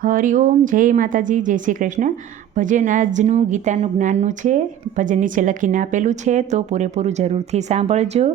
હરિઓમ, જય માતાજી, જય શ્રી કૃષ્ણ. ભજન આજનું ગીતાનું જ્ઞાનનું છે. ભજન નીચે લખીને આપેલું છે, તો પૂરેપૂરું જરૂરથી સાંભળજો.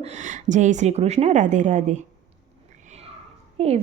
જય શ્રી કૃષ્ણ. રાધે રાધે.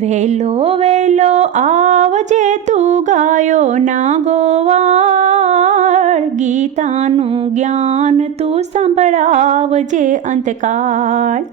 વહેલો વહેલો આવજે તું ગાયો ના ગોવાળ, ગીતાનું જ્ઞાન તું સંભળાવજે અંતકાળ.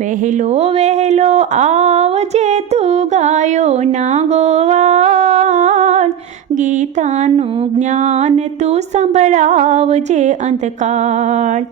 વહેલો વહેલો આવજે તું ગાયો ના ગોવાળ, ગીતાનું જ્ઞાન તું સંભળાવજે અંતકાળ.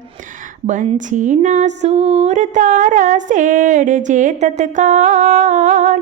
બંછીના સૂર તારા શેડજે તત્કાળ,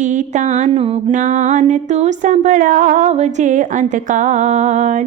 ગીતાનું જ્ઞાન તું સંભળાવજે અંતકાળ.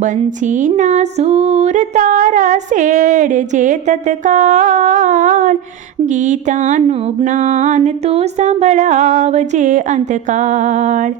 બંછીના સૂર તારા શેડજે તત્કાળ, ગીતાનું જ્ઞાન તું સંભળાવજે અંતકાળ.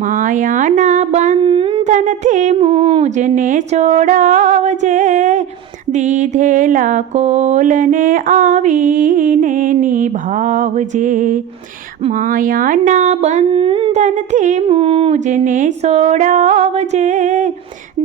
માયાના બંધનથી મૂજને છોડાવજે, દીધેલા કોલને આવીને નિભાવજે. માયાના બંધનથી મૂજને છોડાવજે,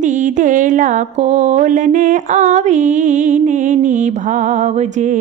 દીધેલા કોલને આવીને નિભાવજે.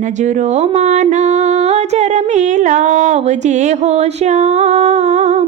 નજરોમાં નજર મિલાવજે હો શ્યામ,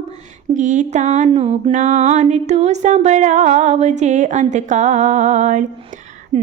ગીતાનું જ્ઞાન તું સંભળાવજે અંતકાળ.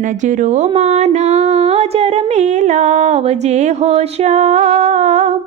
નજરોમાં નજર મિલાવજે હો શ્યામ,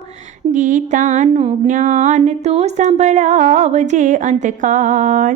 ગીતાનું જ્ઞાન તું સંભળાવજે અંતકાળ.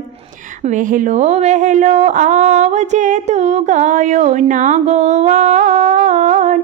વહેલો વહેલો આવજે તું ગાયો ના ગોવાળ,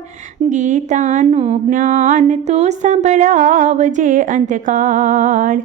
ગીતાનું જ્ઞાન તું સંભળાવજે અંતકાળ.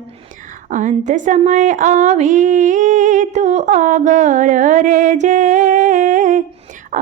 અંત સમય આવી તું આગળ રેજે,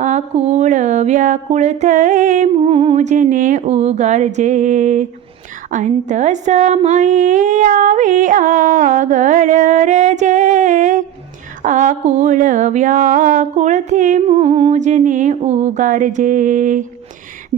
આકુળ વ્યાકુળ થઈ મૂજને ઉગાડજે. અંત સમય આવી આગળ રેજે, આકુળ વ્યાકુળથી મૂજને ઉગાડજે.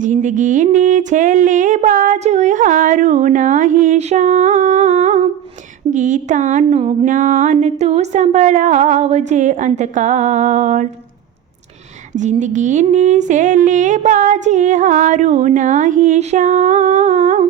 જિંદગીની છેલ્લી બાજુ હારું નહીં શ્યામ, ગીતાનું જ્ઞાન તું સંભળાવજે અંતકાળ. જિંદગીની છેલ્લી બાજી હારું નહીં શ્યામ,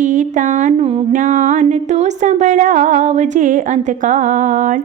ગીતાનું જ્ઞાન તું સંભળાવજે અંતકાળ.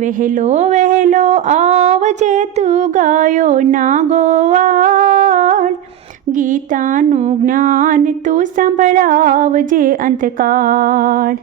વહેલો વહેલો આવજે તું ગાયો ના ગોવાળ, ગીતાનું જ્ઞાન તું સંભળાવજે અંતકાળ.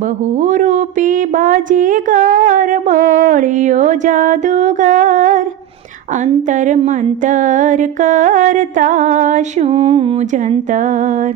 બહુરૂપી બાજીગર બળ્યો જાદુગર, અંતર મંતર કરતા શું જંતર.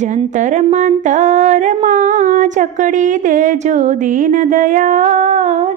જંતર મંતરમાં જકડી દેજો દીન દયાળ,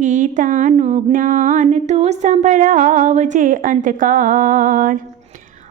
ગીતાનું જ્ઞાન તું સંભળાવજે અંતકાળ.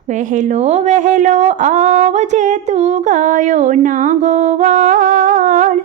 વહેલો વહેલો આવજે તું ગાયો ના ગોવાળ,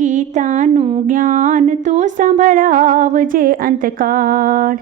ગીતાનું જ્ઞાન તું સંભળાવજે અંતકાળ.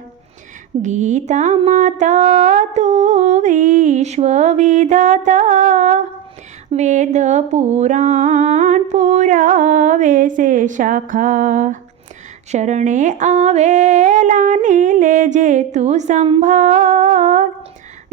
ગીતા માતા તું વિશ્વ વિધાતા, વેદ પુરાણ પુરાવે છે શાખા. શરણે આવેલાની લેજે તું સંભાળ,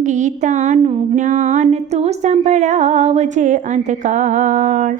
ગીતાનું જ્ઞાન તું સંભળાવજે અંતકાળ.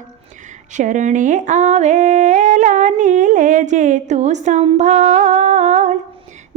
શરણે આવેલાની લેજે તું સંભાળ,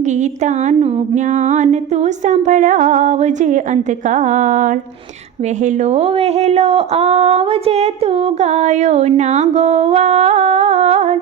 ગીતાનું જ્ઞાન તું સંભળાવજે અંતકાળ. વહેલો વહેલો આવજે તું ગાયો ના ગોવાળ,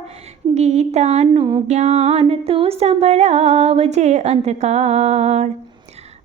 ગીતાનું જ્ઞાન તું સંભળાવજે અંતકાળ.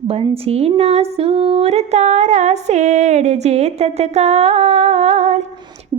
બંછીના સૂર તારા શેડજે તત્કાળ,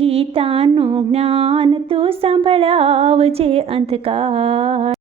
ગીતાનું જ્ઞાન તું સંભળાવજે અંતકાળ.